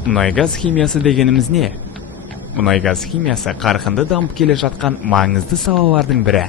Мұнай-газ химиясы дегеніміз не? Мұнай-газ химиясы қарқынды дамып келе жатқан маңызды салалардың бірі.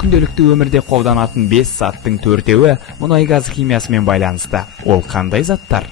Күнделікті өмірде қолданатын 5 заттың 4-еуі мұнай-газ химиясымен байланысты. Ол қандай заттар?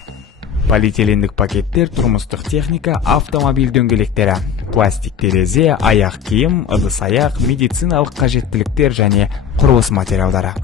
Полиэтилендік пакеттер, тұрмыстық техника, автомобиль дөңгелектері, пластик терезе, аяқ киім, ыдыс-аяқ, медициналық қажеттіліктер және құрылыс материалдары.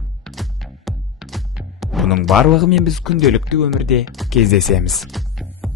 Бұның барлығымен біз күнделікті өмірде кездесеміз.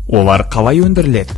Олар қалай өндіріледі?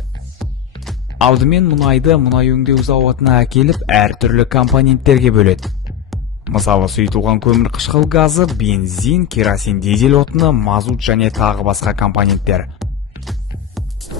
Алдымен мұнайды мұнай өңдеу зауытына әкеліп, әртүрлі компоненттерге бөледі. Мысалы, сұйытылған көмір қышқыл газы, бензин, керосин, дизель отыны, мазут және тағы басқа компоненттер.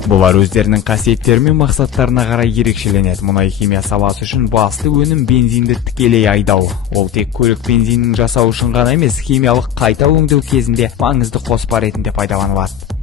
Бұлар өздерінің қасиеттері мен мақсаттарына қарай ерекшеленеді. Мұнай химия саласы үшін басты өнім бензинді тікелей айдау. Ол тек көлік бензинін жасау үшін ғана емес, химиялық қайта өңдеу кезінде маңызды қоспа ретінде пайдаланылады.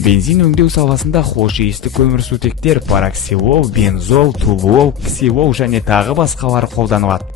Бензин өңдеу саласында хош иісті көмірсутектер, параксилол, бензол, тулуол, ксилол және тағы басқалар қолданылады.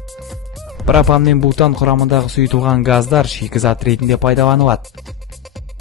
Пропан мен бутан құрамындағы сұйытылған газдар шикізат ретінде пайдаланылады.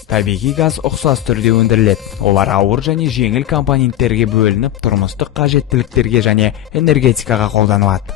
Табиғи газ ұқсас түрде өндіріледі. Олар ауыр және жеңіл компоненттерге бөлініп, тұрмыстық қажеттіліктерге және энергетикаға қолданылады.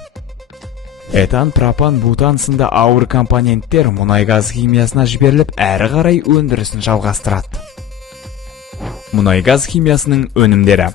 Этан, пропан, бутан сынды ауыр компоненттер мұнай-газ химиясына жіберіліп, әрі қарай өндірісін жалғастырады. Мұнай-газ химиясының өнімдері.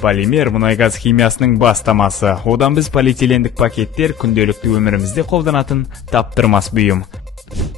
Полимер мұнай-газ химиясының бастамасы. Одан біз полиэтилендік пакеттер күнделікті өмірімізде қолданатын таптырмас бұйым.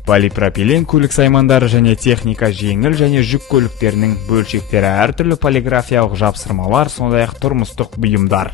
Полипропилен көлік саймандары және техника, жеңіл және жүк көліктерінің бөлшектері, әртүрлі полиграфиялық жапсырмалар, сондай-ақ тұрмыстық бұйымдар.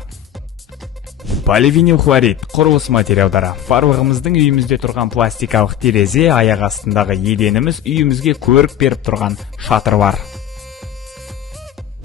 Поливинил хлорид, құрылыс материалдары. Барлығымыздың үйімізде тұрған пластикалық терезе, аяқ астындағы еденіміз, үйімізге көрік беріп тұрған шатырлар.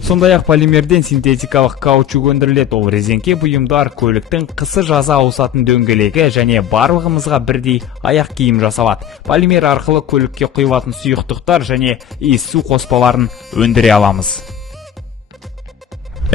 Сондай-ақ полимерден синтетикалық каучук өндіріледі. Ол резеңке бұйымдар, көліктің қысы жаза ауысатын дөңгелегі және барлығымызға бірдей аяқ киім жасалады. Полимер арқылы көлікке құйылатын сұйықтықтар және иіссу қоспаларын өндіре аламыз.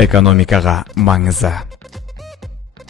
Экономикаға маңызы.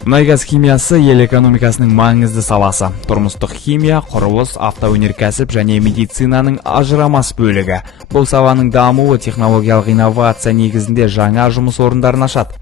Мұнай-газ химиясы ел экономикасының маңызды саласы. Тұрмыстық химия, құрылыс, автоөнеркәсіп және медицинаның ажырамас бөлігі. Бұл саланың дамуы технологиялық инновация негізінде жаңа жұмыс орындарын ашады.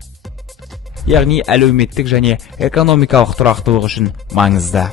Яғни әлеуметтік және экономикалық тұрақтылық үшін маңызды.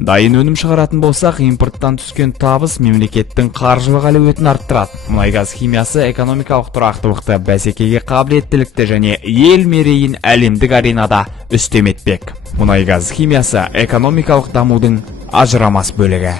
Дайын өнім шығаратын болсақ, импорттан түскен табыс мемлекеттің қаржылық әлеуетін арттырады. Мұнай-газ химиясы экономикалық тұрақтылықты, бәсекеге қабілеттілікті және ел мерейін әлемдік аренада үстем етпек. Мұнай-газ химиясы экономикалық дамудың ажырамас бөлігі.